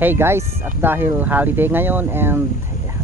Hey guys, at dahil holiday ngayon and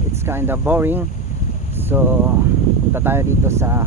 it's kinda boring, so punta tayo dito sa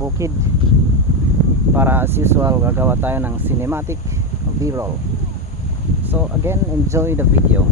bukid para as usual gagawa tayo ng cinematic b-roll. So again, enjoy the video.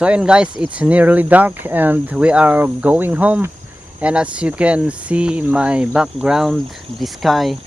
So yun guys, it's nearly dark and we are going home, and as you can see my background, the sky,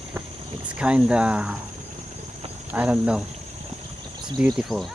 it's kinda, I don't know, it's beautiful.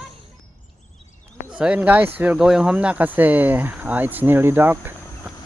So yun guys, we're going home na kasi it's nearly dark,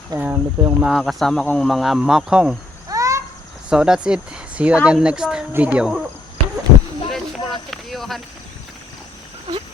and ito yung mga kasama kong mga makong. So that's it, see you again next video.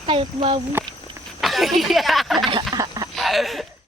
Kayak babu.